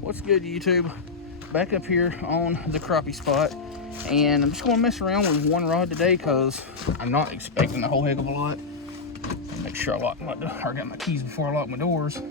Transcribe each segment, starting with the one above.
What's good, YouTube? Back up here on the crappie spot, and I'm just going to mess around with one rod today because I'm not expecting a whole heck of a lot. Make sure I lock my door, or got my keys before I lock my doors.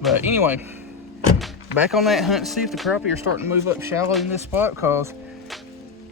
But anyway, back on that hunt to see if the crappie are starting to move up shallow in this spot, because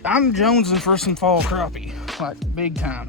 I'm jonesing for some fall crappie, like big time.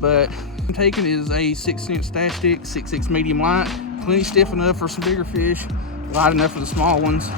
But I'm taking is a 6-cent stash stick, 6/6 medium light, plenty stiff enough for some bigger fish, light enough for the small ones.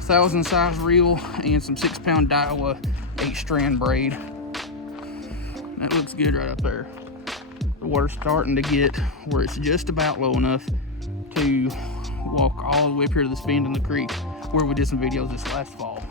1,000 size reel and some 6-pound Daiwa 8-strand braid. That looks good right up there. The water's starting to get where it's just about low enough to walk all the way up here to this bend in the creek where we did some videos this last fall.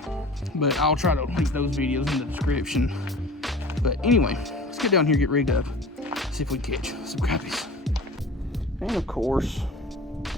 But I'll try to link those videos in the description. But anyway, let's get down here, get rigged up, see if we can catch some crappies. And of course,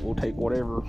we'll take whatever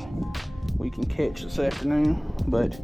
we can catch this afternoon, but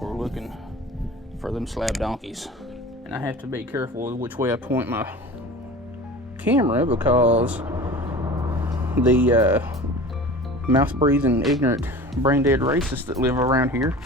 we're looking for them slab donkeys. And I have to be careful with which way I point my camera, because the mouse-breathing, ignorant, brain-dead racists that live around here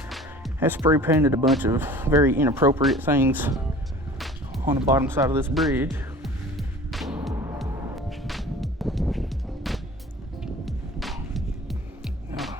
have spray painted a bunch of very inappropriate things on the bottom side of this bridge.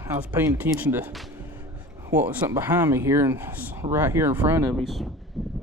I was paying attention to what was something behind me here, and right here in front of me,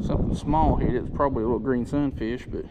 something small here. It was probably a little green sunfish, but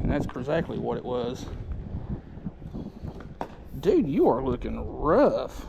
and that's exactly what it was. Dude, you are looking rough.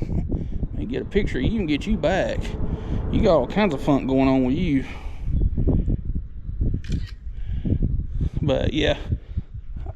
Let me get a picture of you and get you back. You got all kinds of funk going on with you. But yeah,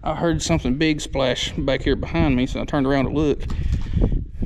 I heard something big splash back here behind me, so I turned around to look,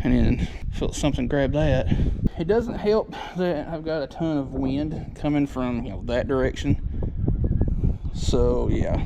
and then felt something grab that. It doesn't help that I've got a ton of wind coming from, that direction. So yeah,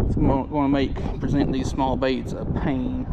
it's going to make presenting these small baits a pain.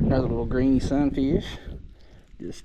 Another little greeny sunfish, just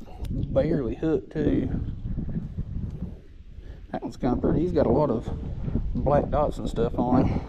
barely hooked too. That one's kind of pretty. He's got a lot of black dots and stuff on him.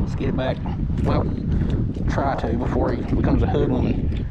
Let's get it back. Well, try to before he becomes a hoodlum.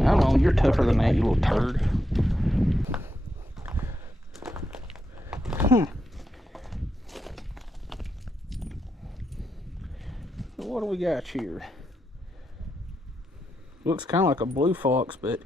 I don't know, you're tougher than that, you little turd. So what do we got here? Looks kind of like a blue fox, but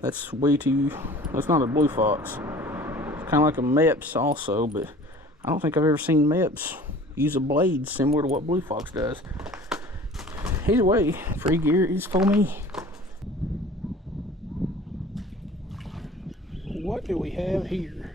that's way too, that's not a blue fox. It's kind of like a Meps also, but I don't think I've ever seen Meps use a blade similar to what blue fox does. Either way, free gear is for me. What do we have here?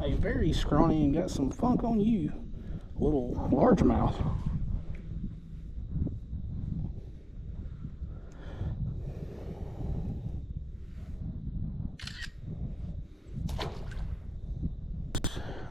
A very scrawny and got some funk on you, little largemouth.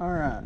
Alright,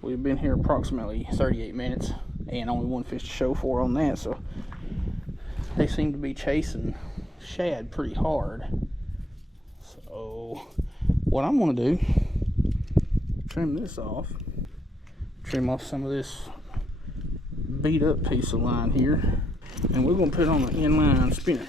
we've been here approximately 38 minutes and only one fish to show for on that, so they seem to be chasing shad pretty hard. So what I'm going to do, trim this off, trim off some of this beat up piece of line here, and we're going to put on an inline spinner.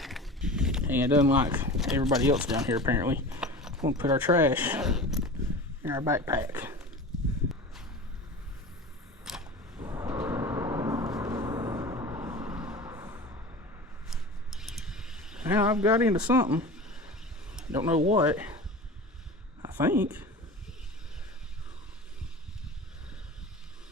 And unlike everybody else down here apparently, we're going to put our trash in our backpack. Now I've got into something. Don't know what. I think.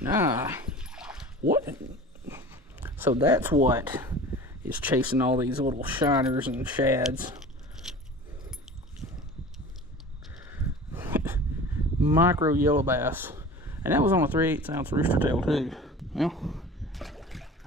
Nah. What? So that's what is chasing all these little shiners and shads. micro yellow bass. And that was on a 3/8 ounce Rooster Tail too. Well,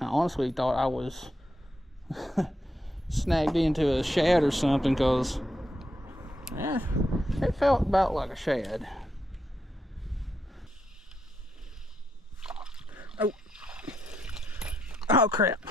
I honestly thought I was snagged into a shad or something, because yeah, it felt about like a shad. Oh crap.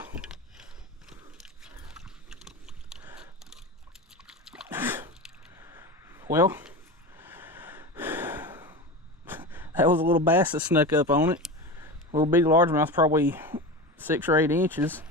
Well, that was a little bass that snuck up on it. A little big largemouth, probably 6 or 8 inches.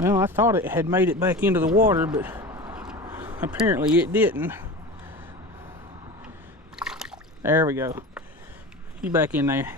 Well, I thought it had made it back into the water, but apparently it didn't. There we go. You back in there.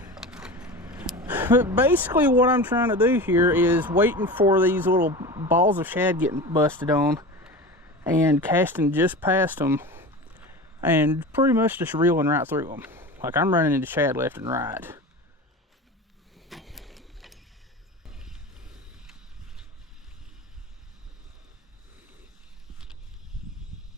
But basically what I'm trying to do here is waiting for these little balls of shad getting busted on and casting just past them and pretty much just reeling right through them. Like, I'm running into shad left and right.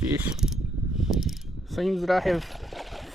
Fish. Seems that I have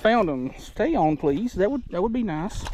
found them. Stay on, please. That would be nice.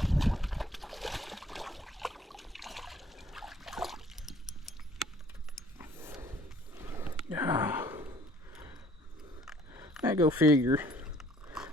That go figure.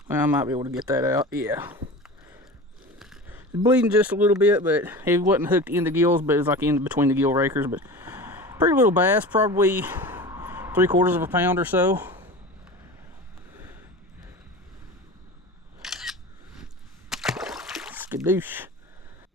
Well, I might be able to get that out. Yeah. It's bleeding just a little bit, but it wasn't hooked in the gills, but it was like in between the gill rakers. But pretty little bass, probably 3/4 of a pound or so. Skadoosh.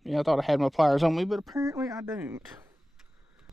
Yeah, I thought I had my pliers on me, but apparently I don't.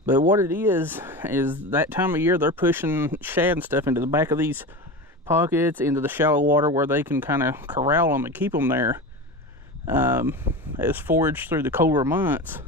But what it is that time of year they're pushing shad and stuff into the back of these pockets, into the shallow water where they can kind of corral them and keep them there as forage through the colder months.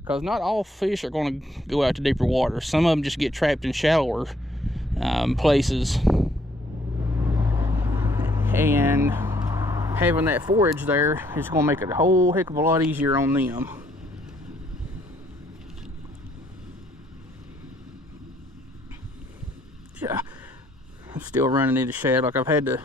Because not all fish are going to go out to deeper water. Some of them just get trapped in shallower places. And having that forage there is going to make it a whole heck of a lot easier on them. Yeah, I'm still running into shad. Like, I've had to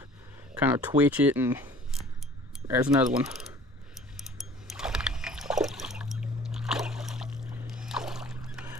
kind of twitch it, and there's another one.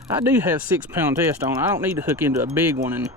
I do have 6-pound test on. I don't need to hook into a big one and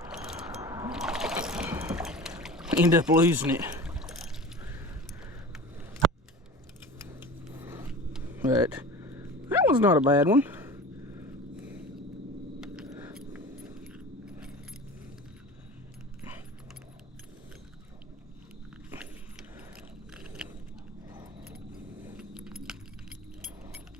end up losing it. But that one's not a bad one.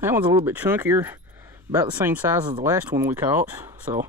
That one's a little bit chunkier, about the same size as the last one we caught. So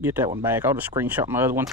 get that one back. I'll just screenshot my other one.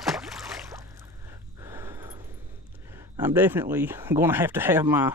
I'm definitely going to have my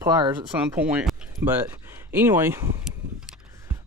pliers at some point. But anyway,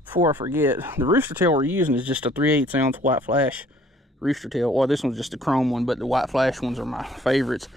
before I forget, the Rooster Tail we're using is just a 3/8 ounce white flash Rooster Tail. Well, this one's just a chrome one, but the white flash ones are my favorites.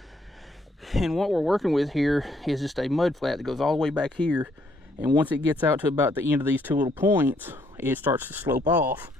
And what we're working with here is just a mud flat that goes all the way back here. And once it gets out to about the end of these 2 little points, it starts to slope off.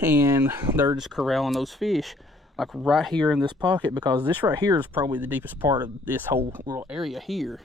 And they're just corralling those fish, like right here in this pocket, because this right here is probably the deepest part of this whole little area here.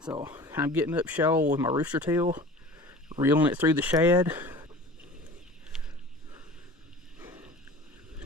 So I'm getting up shallow with my Rooster Tail, reeling it through the shad.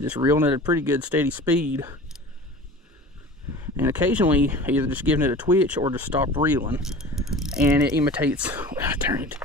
Just reeling it at a pretty good steady speed. And occasionally either just giving it a twitch or just stop reeling. And it imitates, darn it,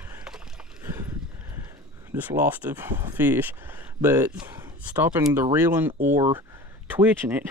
just lost a fish. But stopping the reeling or twitching it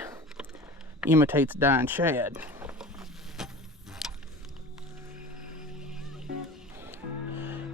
imitates dying shad.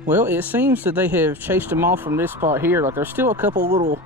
Well, it seems that they have chased them off from this spot here. Like, there's still a couple little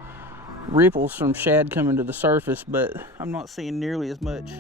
ripples from shad coming to the surface, but I'm not seeing nearly as much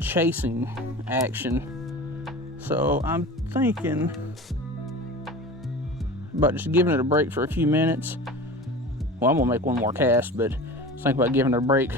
chasing action. So I'm thinking about just giving it a break for a few minutes. Well, I'm gonna make one more cast, but think about giving it a break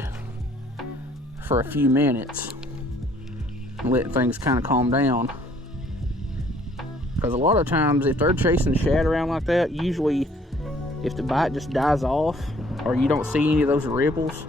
for a few minutes and let things kind of calm down. Because a lot of times if they're chasing shad around like that, usually if the bite just dies off or you don't see any of those ripples,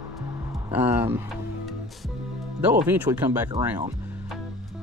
they'll eventually come back around.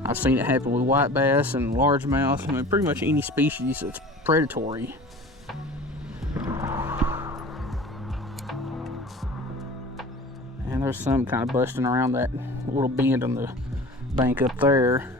I've seen it happen with white bass and largemouth. I mean, pretty much any species that's predatory. And there's some kind of busting around that little bend on the bank up there.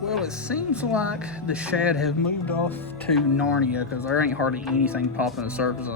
Well, it seems like the shad have moved off to Narnia because there ain't hardly anything popping the surface.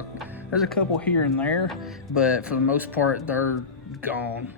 There's a couple here and there, but for the most part, they're gone.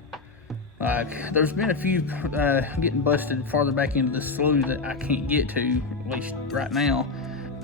Like, there's been a few getting busted farther back into this slough that I can't get to, at least right now.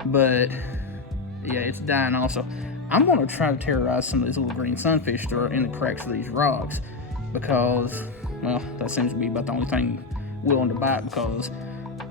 But, yeah, it's dying also. I'm going to try to terrorize some of these little green sunfish that are in the cracks of these rocks because, well, that seems to be about the only thing willing to bite, because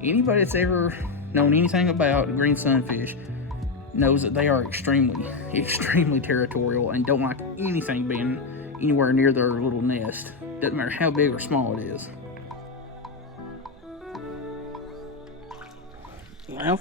anybody that's ever known anything about green sunfish knows that they are extremely territorial and don't like anything being anywhere near their little nest. Doesn't matter how big or small it is. Well,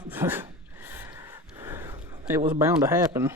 it was bound to happen.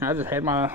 I just had my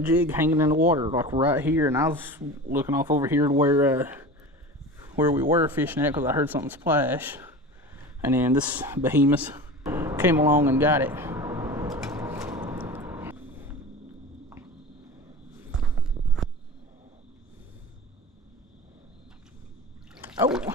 jig hanging in the water, like right here, and I was looking off over here to where we were fishing at because I heard something splash, and then this behemoth came along and got it. Oh,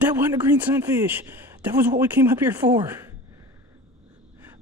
that wasn't a green sunfish. That was what we came up here for.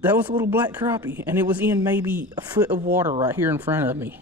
That was a little black crappie, and it was in maybe a foot of water right here in front of me.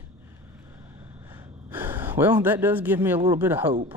Well, that does give me a little bit of hope.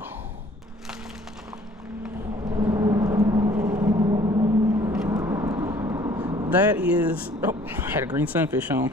That is, oh, had a green sunfish on.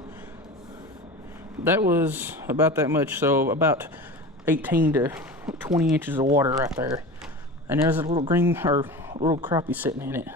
That was about that much, so about 18 to 20 inches of water right there. And there's a little green, or a little crappie sitting in it.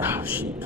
Oh, shit.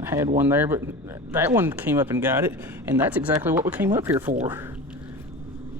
I had one there, but that one came up and got it, and that's exactly what we came up here for.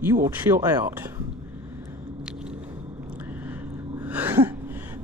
You will chill out.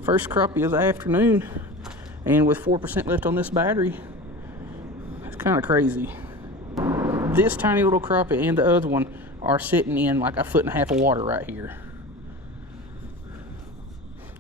First crappie of the afternoon, and with 4% left on this battery. It's kind of crazy. This tiny little crappie and the other one are sitting in like a foot and a half of water right here.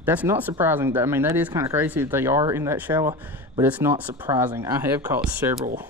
That's not surprising. I mean, that is kind of crazy that they are in that shallow, but it's not surprising. I have caught several.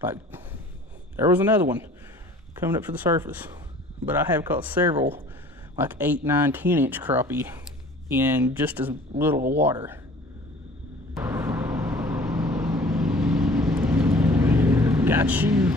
Like, there was another one coming up to the surface, but I have caught several like 8, 9, 10 inch crappie in just as little water. Got you.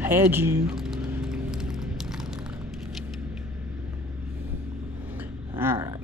Had you. All right.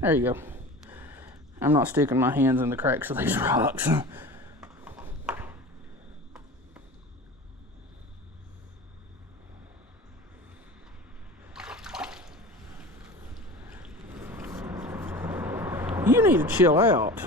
There you go. I'm not sticking my hands in the cracks of these rocks. You need to chill out.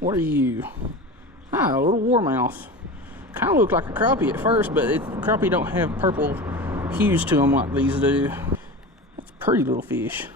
What are you? Ah, a little warmouth. Kind of looked like a crappie at first, but crappie don't have purple hues to them like these do. That's a pretty little fish.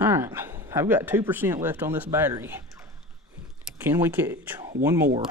Alright, I've got 2% left on this battery. Can we catch one more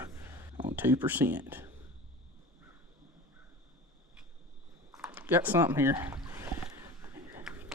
on 2%? Got something here.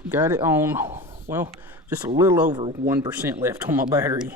Got it on, well, just a little over 1% left on my battery.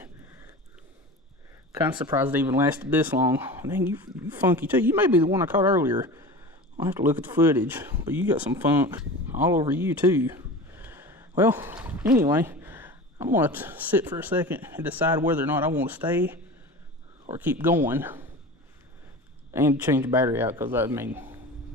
Kind of surprised it even lasted this long. Dang, you funky too. You may be the one I caught earlier. I'll have to look at the footage, but you got some funk all over you too. Well, anyway, I'm gonna sit for a second and decide whether or not I want to stay or keep going and change the battery out, because I mean,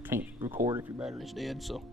can't record if your battery's dead. So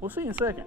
we'll see in a second.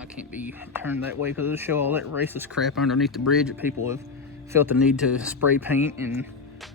I can't be turned that way because it'll show all that racist crap underneath the bridge that people have felt the need to spray paint and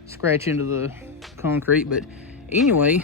scratch into the concrete. But anyway,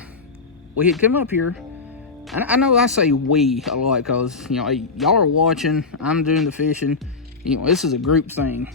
we had come up here. I know I say we a lot because, you know, y'all are watching, I'm doing the fishing. You know, this is a group thing.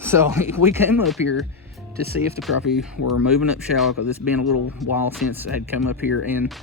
So we came up here to see if the crappie were moving up shallow because it's been a little while since I had come up here and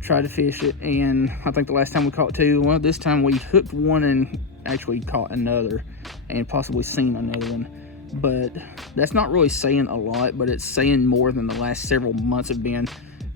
tried to fish it. And I think the last time we caught two, well, this time we hooked one and actually caught another and possibly seen another one. But that's not really saying a lot, but it's saying more than the last several months have been,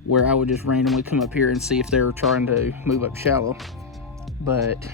where I would just randomly come up here and see if they're trying to move up shallow. But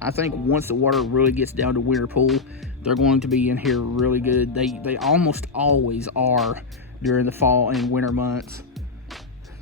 I think once the water really gets down to winter pool, they're going to be in here really good. They almost always are during the fall and winter months.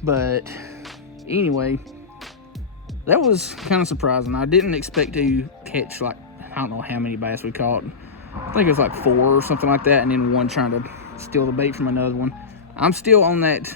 But anyway, that was kind of surprising. I didn't expect to catch, like, I don't know how many bass we caught. I think it was like 4 or something like that, and then one trying to steal the bait from another one. I'm still on that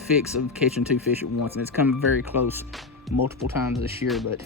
fix of catching 2 fish at once, and it's come very close multiple times this year. But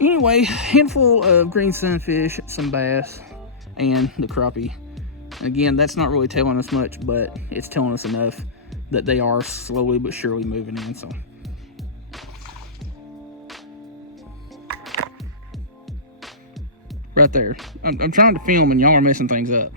anyway, handful of green sunfish, some bass, and the crappie. Again, that's not really telling us much, but it's telling us enough that they are slowly but surely moving in. So right there, I'm trying to film and y'all are messing things up.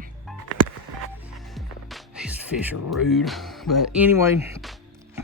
These fish are rude. But anyway,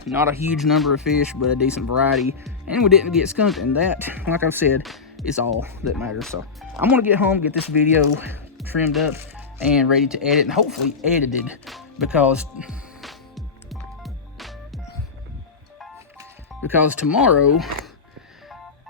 not a huge number of fish, but a decent variety, and we didn't get skunked, and that, like I've said, is all that matters. So I'm gonna get home, get this video trimmed up and ready to edit, and hopefully edited, because tomorrow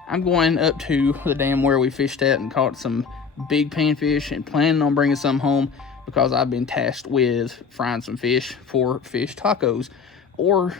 I'm going up to the dam where we fished at and caught some big panfish, and planning on bringing some home because I've been tasked with frying some fish for fish tacos or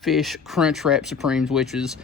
fish crunch wrap supremes, which is,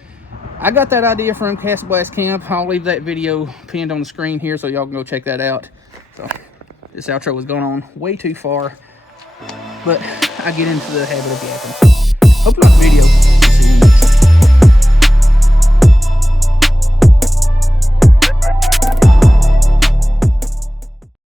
I got that idea from Cast Blast Camp. I'll leave that video pinned on the screen here so y'all can go check that out. So this outro was going on way too far, but I get into the habit of yapping. Hope you like